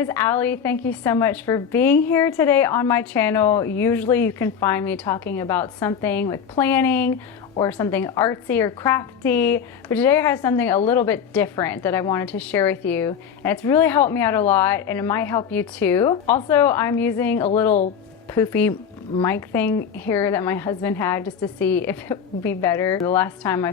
is Allie. Thank you so much for being here today on my channel. Usually you can find me talking about something with planning or something artsy or crafty, but today I have something a little bit different that I wanted to share with you, and it's really helped me out a lot, and it might help you too. Also, I'm using a little poofy mic thing here that my husband had just to see if it would be better. The last time I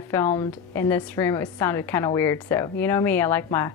filmed in this room, it sounded kind of weird, so you know me, I like my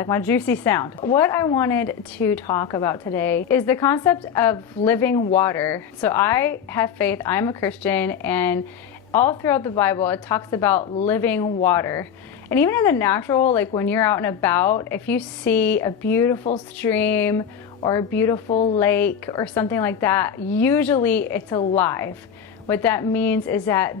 juicy sound. What I wanted to talk about today is the concept of living water. So I have faith, I'm a Christian, and all throughout the Bible it talks about living water. And even in the natural, like when you're out and about, if you see a beautiful stream or a beautiful lake or something like that, usually it's alive. What that means is that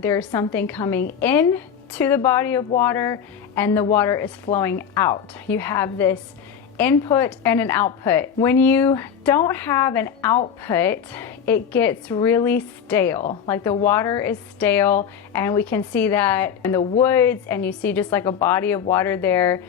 there's something coming in to the body of water and the water is flowing out. You have this input and an output. When you don't have an output, it gets really stale. Like the water is stale, and we can see that in the woods, and you see just like a body of water there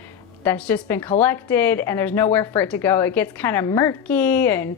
that's just been collected and there's nowhere for it to go. It gets kind of murky and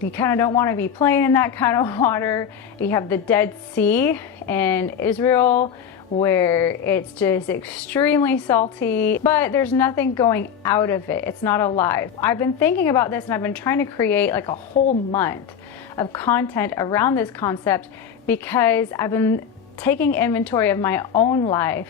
you kind of don't want to be playing in that kind of water. You have the Dead Sea in Israel, where it's just extremely salty, but there's nothing going out of it. It's not alive. I've been thinking about this, and I've been trying to create like a whole month of content around this concept because I've been taking inventory of my own life.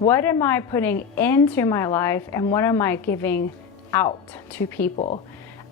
What am I putting into my life and what am I giving out to people?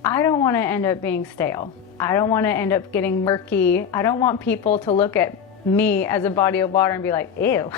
I don't want to end up being stale. I don't want to end up getting murky. I don't want people to look at me as a body of water and be like, ew.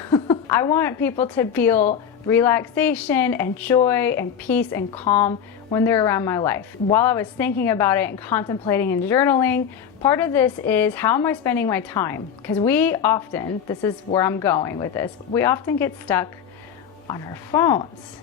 I want people to feel relaxation and joy and peace and calm when they're around my life. While I was thinking about it and contemplating and journaling, part of this is how am I spending my time? Because we often, this is where I'm going with this, we often get stuck on our phones.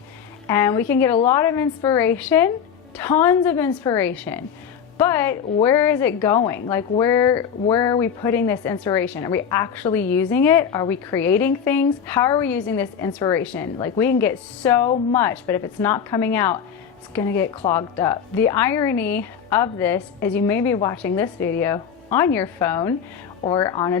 And we can get a lot of inspiration, tons of inspiration. But where is it going? Like where are we putting this inspiration? Are we actually using it? Are we creating things? How are we using this inspiration? Like we can get so much, but if it's not coming out, it's gonna get clogged up. The irony of this is you may be watching this video on your phone or on a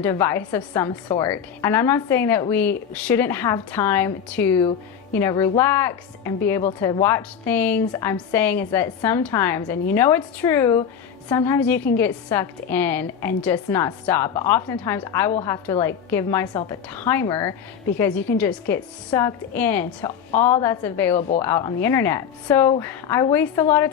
device of some sort. And I'm not saying that we shouldn't have time to relax and be able to watch things. I'm saying is that sometimes, and it's true, sometimes you can get sucked in and just not stop. But oftentimes I will have to give myself a timer because you can just get sucked into all that's available out on the internet. So I waste a lot of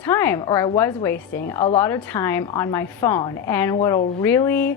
time, or I was wasting a lot of time on my phone. And what'll really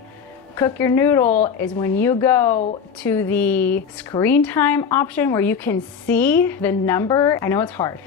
cook your noodle is when you go to the screen time option where you can see the number. I know it's hard.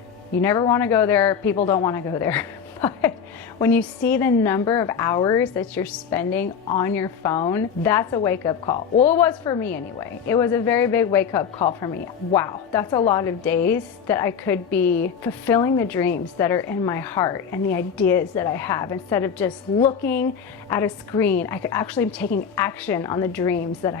You never want to go there. People don't want to go there. But when you see the number of hours that you're spending on your phone, that's a wake-up call. Well, it was for me anyway. It was a very big wake-up call for me. Wow, that's a lot of days that I could be fulfilling the dreams that are in my heart and the ideas that I have. Instead of just looking at a screen, I could actually be taking action on the dreams that I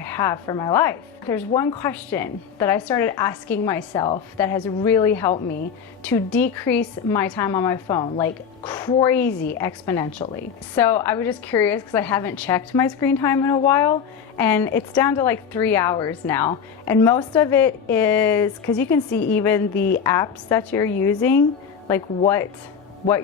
have for my life. There's one question that I started asking myself that has really helped me to decrease my time on my phone, like crazy exponentially. So I was just curious because I haven't checked my screen time in a while, and it's down to 3 hours now. And most of it is because you can see even the apps that you're using, like what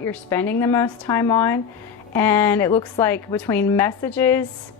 you're spending the most time on. And it looks like between messages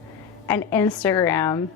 and Instagram,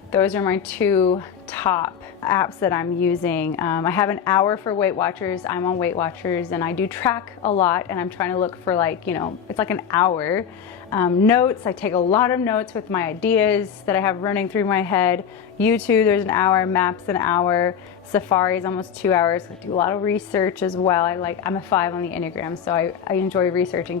those are my two top apps that I'm using. I have an hour for Weight Watchers. I'm on Weight Watchers and I do track a lot, and I'm trying to look for it's like an hour. Notes, I take a lot of notes with my ideas that I have running through my head. YouTube, there's an hour. Maps, an hour. Safari is almost 2 hours. I do a lot of research as well. I'm a 5 on the Enneagram, so I enjoy researching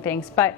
things. But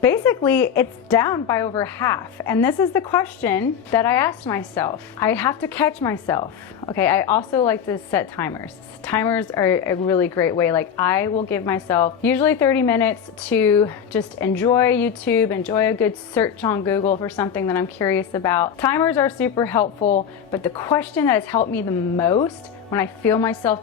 basically, it's down by over half. And this is the question that I asked myself. I have to catch myself. Okay, I also like to set timers. Timers are a really great way. I will give myself usually 30 minutes to just enjoy YouTube, enjoy a good search on Google for something that I'm curious about. Timers are super helpful, but the question that has helped me the most when I feel myself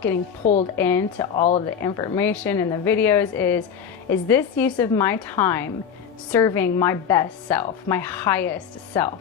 getting pulled into all of the information and the videos is this use of my time serving my best self, my highest self?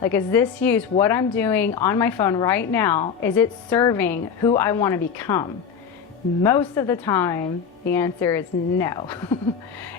Like, is this use, what I'm doing on my phone right now, is it serving who I want to become? Most of the time, the answer is no.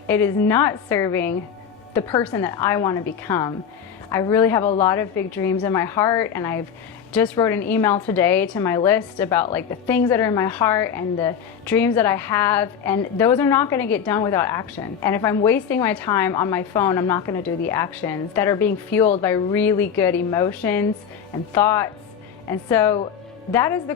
It is not serving the person that I want to become. I really have a lot of big dreams in my heart, and I've just wrote an email today to my list about like the things that are in my heart and the dreams that I have, and those are not going to get done without action. And if I'm wasting my time on my phone, I'm not going to do the actions that are being fueled by really good emotions and thoughts. And so that is the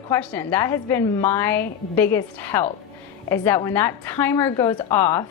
question. That has been my biggest help, is that when that timer goes off,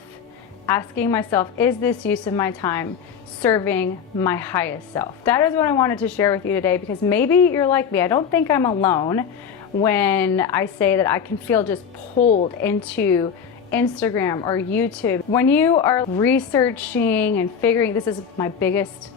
asking myself, is this use of my time serving my highest self? That is what I wanted to share with you today, because maybe you're like me. I don't think I'm alone when I say that I can feel just pulled into Instagram or YouTube. When you are researching and figuring, this is my biggest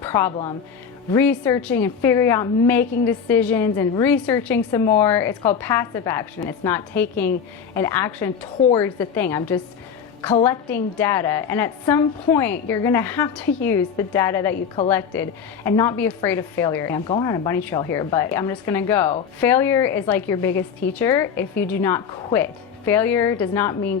problem, researching and figuring out, making decisions and researching some more. It's called passive action. It's not taking an action towards the thing. I'm just collecting data, and at some point you're gonna have to use the data that you collected and not be afraid of failure. I'm going on a bunny trail here, but I'm just gonna go. Failure is like your biggest teacher if you do not quit. Failure does not mean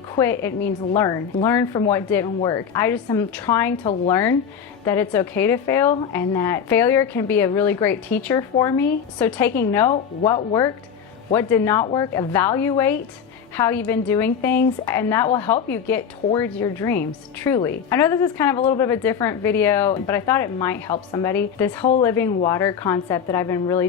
quit, it means learn. Learn from what didn't work. I just am trying to learn that it's okay to fail, and that failure can be a really great teacher for me. So taking note, what worked, what did not work, evaluate how you've been doing things, and that will help you get towards your dreams, truly. I know this is kind of a little bit of a different video, but I thought it might help somebody. This whole living water concept that I've been really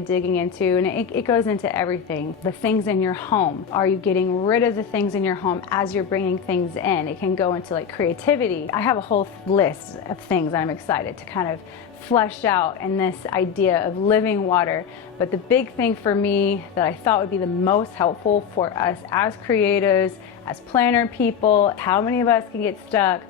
digging into, and it goes into everything. The things in your home. Are you getting rid of the things in your home as you're bringing things in? It can go into like creativity. I have a whole list of things that I'm excited to kind of flesh out in this idea of living water. But the big thing for me that I thought would be the most helpful for us as creatives, as planner people, how many of us can get stuck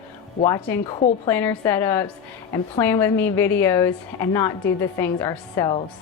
watching cool planner setups and plan with me videos and not do the things ourselves?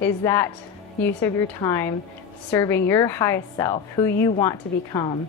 Is that use of your time serving your highest self, who you want to become?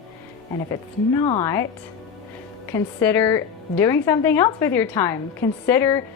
And if it's not, consider doing something else with your time. Consider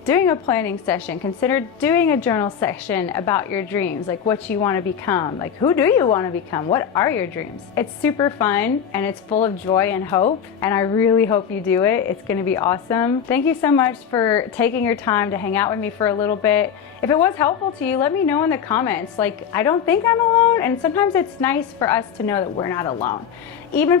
doing a planning session. Consider doing a journal section about your dreams, like what you want to become, like who do you want to become, what are your dreams. It's super fun and it's full of joy and hope, and I really hope you do it. It's going to be awesome. Thank you so much for taking your time to hang out with me for a little bit. If it was helpful to you, let me know in the comments. Like, I don't think I'm alone, and sometimes it's nice for us to know that we're not alone. Even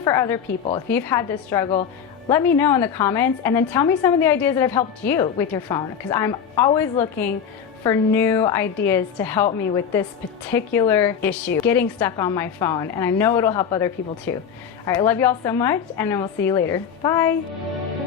for other people, if you've had this struggle, let me know in the comments, and then tell me some of the ideas that have helped you with your phone, because I'm always looking for new ideas to help me with this particular issue, getting stuck on my phone, and I know it'll help other people too. All right, I love you all so much, and I will see you later. Bye.